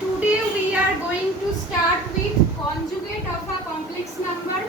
Today we are going to start with conjugate of a complex number.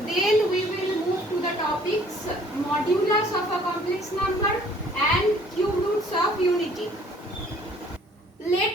Then we will move to the topics modulus of a complex number and cube roots of unity. Let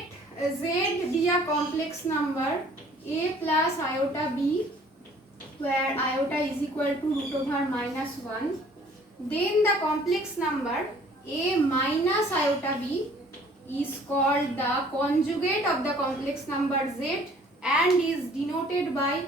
z be a complex number a plus iota b, where iota is equal to root over minus 1. Then the complex number a minus iota b is called the conjugate of the complex number z and is denoted by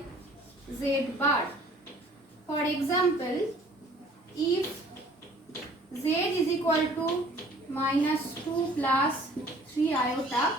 z bar. For example, if z is equal to minus 2 plus 3 iota,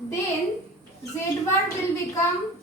then z bar will become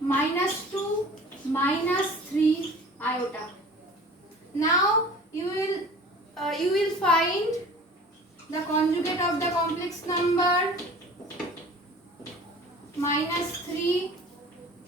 minus 2 minus 3 iota. Now you will find the conjugate of the complex number minus 3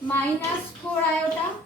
minus 4 iota.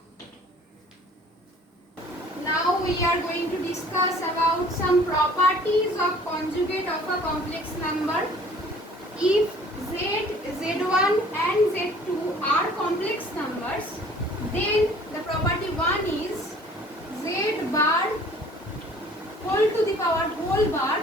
Now we are going to discuss about some properties of conjugate of a complex number. If z, z1 and z2 are complex numbers, then the property 1 is z bar whole to the power whole bar,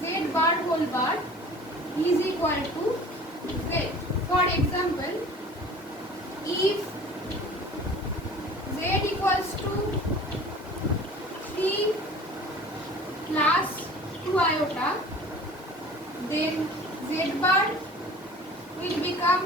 z bar whole bar is equal to z. For example, if z equals to 3 plus 2 iota, then z bar will become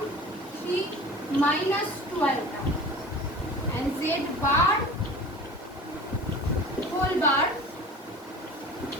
3 minus 2 iota, and z bar whole bar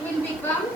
will become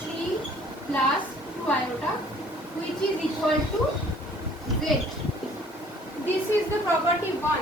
3 plus 2 iota, which is equal to z. This is the property 1.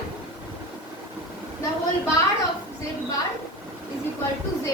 The whole bar of z bar is equal to z.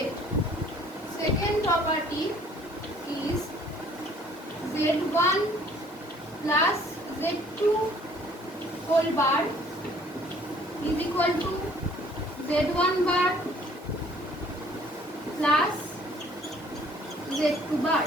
Second property is z1 plus z2 whole bar is equal to z1 bar plus z2 bar.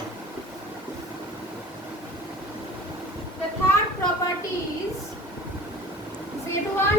The third property is z1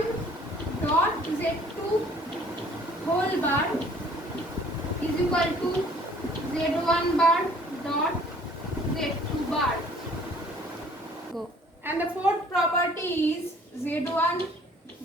dot z2 whole bar is equal to z1 bar dot z2 bar. And the fourth property is z1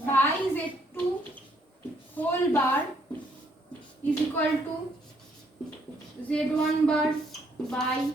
by z2 whole bar is equal to z1 bar by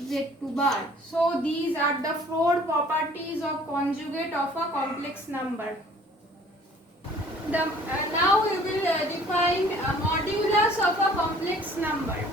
z2 bar. So these are the four properties of conjugate of a complex number. Now we will define a modulus of a complex number.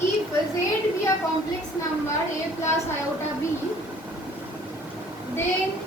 If z be a complex number a plus iota b, then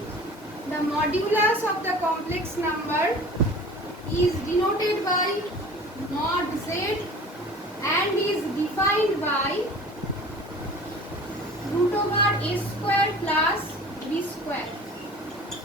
the modulus of the complex number is denoted by mod z and is defined by root over a square plus b square,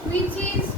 which is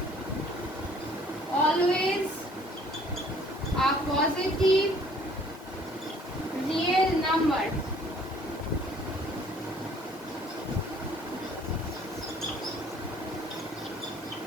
always a positive real number.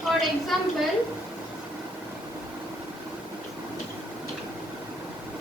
For example,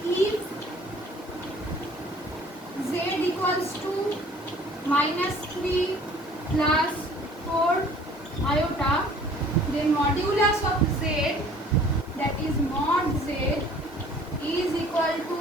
if z equals to minus 3 plus 4 iota, then modulus of z, that is mod z, is equal to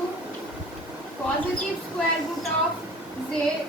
positive square root of z,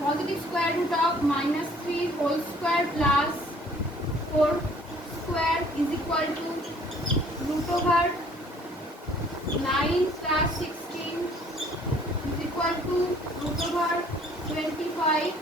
positive square root of minus 3 whole square plus 4 square is equal to root over 9 plus 16 is equal to root over 25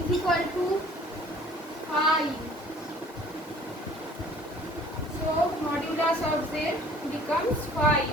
is equal to 5. So modulus of z becomes 5.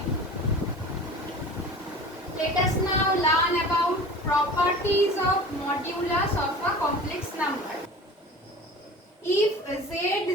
Let us now learn about properties of modulus of a complex number. If z,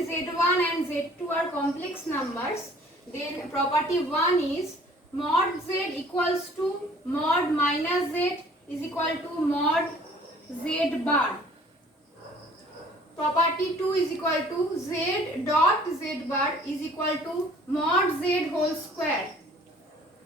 z1 and z2 are complex numbers, then property 1 is mod z equals to mod minus z is equal to mod z bar. Property 2 is equal to z dot z bar is equal to mod z whole square.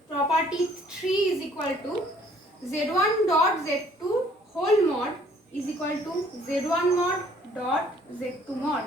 Property 3 is equal to z1 dot z2 whole mod is equal to z1 mod dot z2 mod.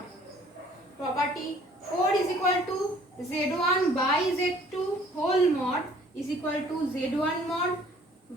Property 4 is equal to z1 by z2 whole mod is equal to z1 mod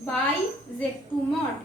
by z2 mod.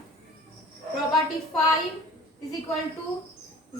Property 5 is equal to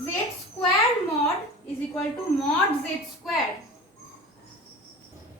z square mod is equal to mod z square.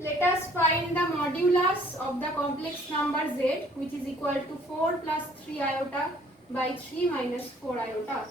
Let us find the modulus of the complex number z, which is equal to 4 plus 3 iota by 3 minus 4 iota.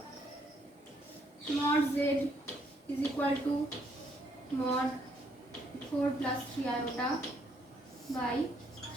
Mod z is equal to mod 4 plus 3 iota by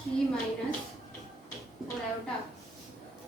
3 minus 4 iota.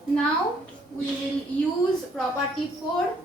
Now we will use property 4.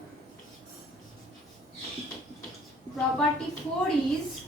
Property 4 is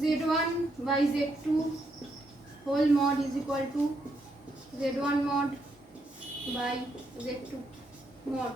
z1 by z2 whole mod is equal to z1 mod by z2 mod.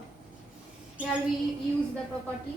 Here we use the property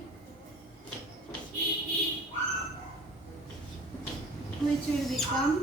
which will become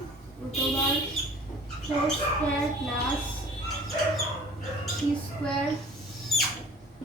root over 4 square plus 3 square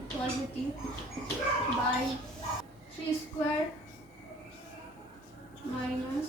positive by 3 square minus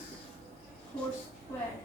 4 square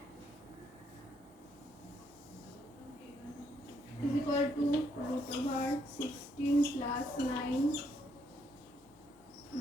is equal to root over 16 plus 9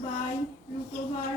by root over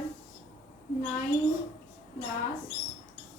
9 plus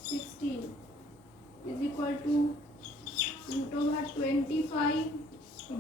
16 is equal to root over 25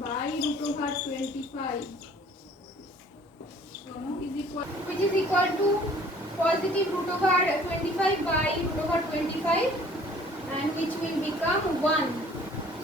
by root over 25 is equal, which is equal to positive root over 25 by root over 25 and which will become 1.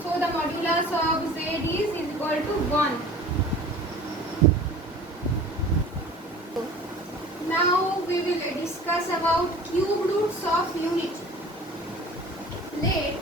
So the modulus of z is equal to 1. Now we will discuss about cube roots of unity. Let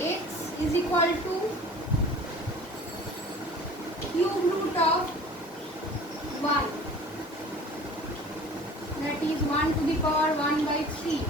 x is equal to cube root of 1, that is 1 to the power 1 by 3.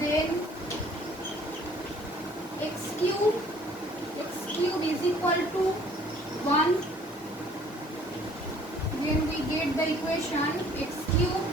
Then x cube is equal to 1. Then we get the equation x cube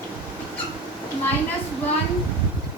minus 1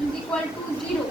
is equal to 0.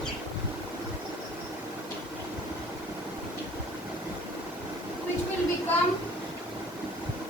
Which will become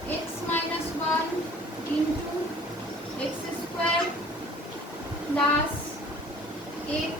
x minus 1 into x square plus x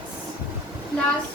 plus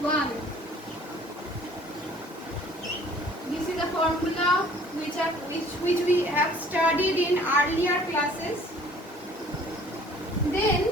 1. This is the formula which we have studied in earlier classes. Then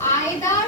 either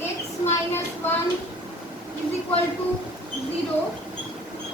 x minus 1 is equal to 0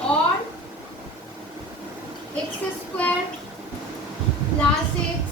or x square plus x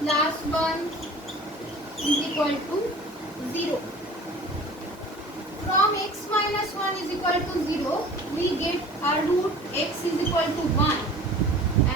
plus 1 is equal to 0. From x minus 1 is equal to 0, we get our root x is equal to 1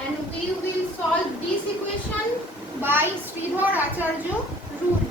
and we will solve this equation by Sridhar Acharya rule.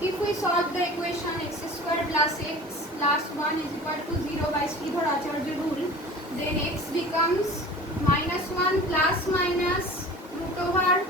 If we solve the equation x square plus x plus 1 is equal to 0 by Sridhar Acharya rule, then x becomes minus 1 plus minus root over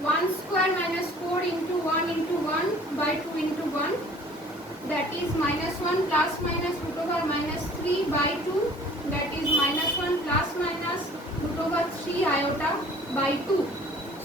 1 square minus 4 into 1 into 1 by 2 into 1, that is minus 1 plus minus root over minus 3 by 2, that is minus 1 plus minus root over 3 iota by 2.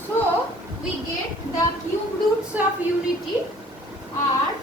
So we get the cube roots of unity are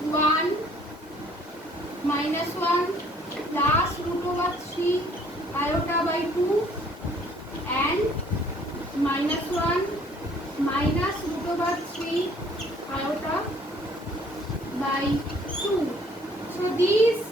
1 minus 1 plus root over 3 iota by 2 and minus 1 minus root over 3 iota by 2. So these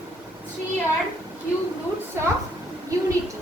three are cube roots of unity.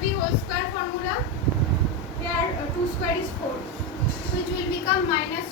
b whole square formula. Here 2 square is 4, which will become minus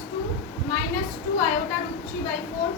2 iota root 3 by 4,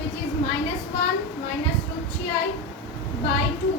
which is minus 1 minus root 3 I by 2,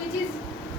which is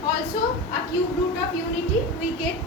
also a cube root of unity we get.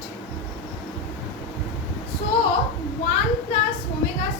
So 1 plus omega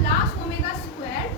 plus omega square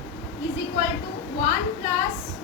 is equal to 1 plus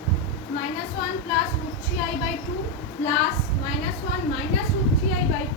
minus 1 plus root 3 I by 2 plus minus 1 minus root 3 I by 2.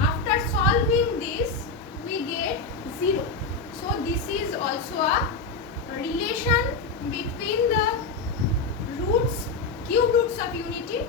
After solving this, we get 0. So this is also a relation between the cube roots of unity.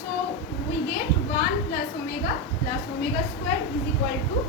So we get 1 plus omega square is equal to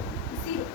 0.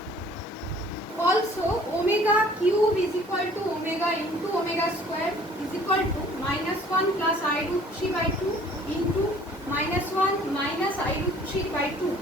Also omega cube is equal to omega into omega square is equal to minus 1 plus I root 3 by 2 into minus 1 minus I root 3 by 2,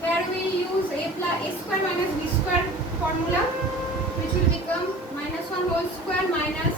where we use a square minus b square formula, which will become minus 1 whole square minus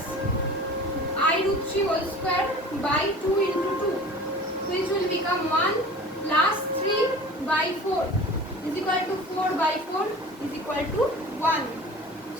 I root 3 whole square by 2 into 2, which will become 1 plus 3 by 4 is equal to 4 by 4 is equal to 1.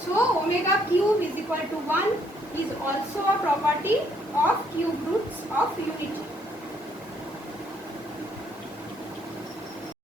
So omega cube is equal to 1 is also a property of cube roots of unity.